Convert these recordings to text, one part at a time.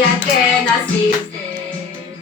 día que naciste.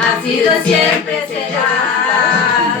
Así de siempre será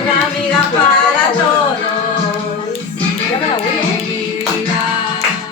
una amiga para todos. De mi vida.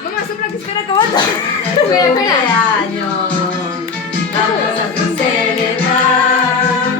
Mamá, sopla que se está acabando. Cumpleaños, vamos a celebrar,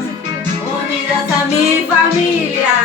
unidas a mi familia.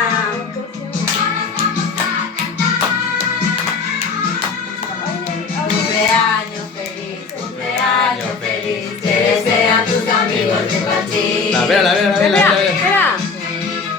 Cumpleaños feliz, te desean tus amigos de Pachín. La vera. Espera.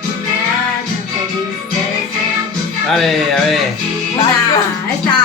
Cumpleaños feliz, te desean tus amigos. Dale, a ver. Esta,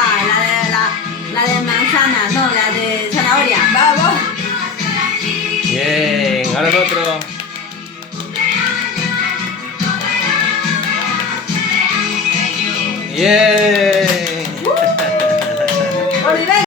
la de manzana, no, la de zanahoria. Vamos. Bien, ahora el otro. Bien.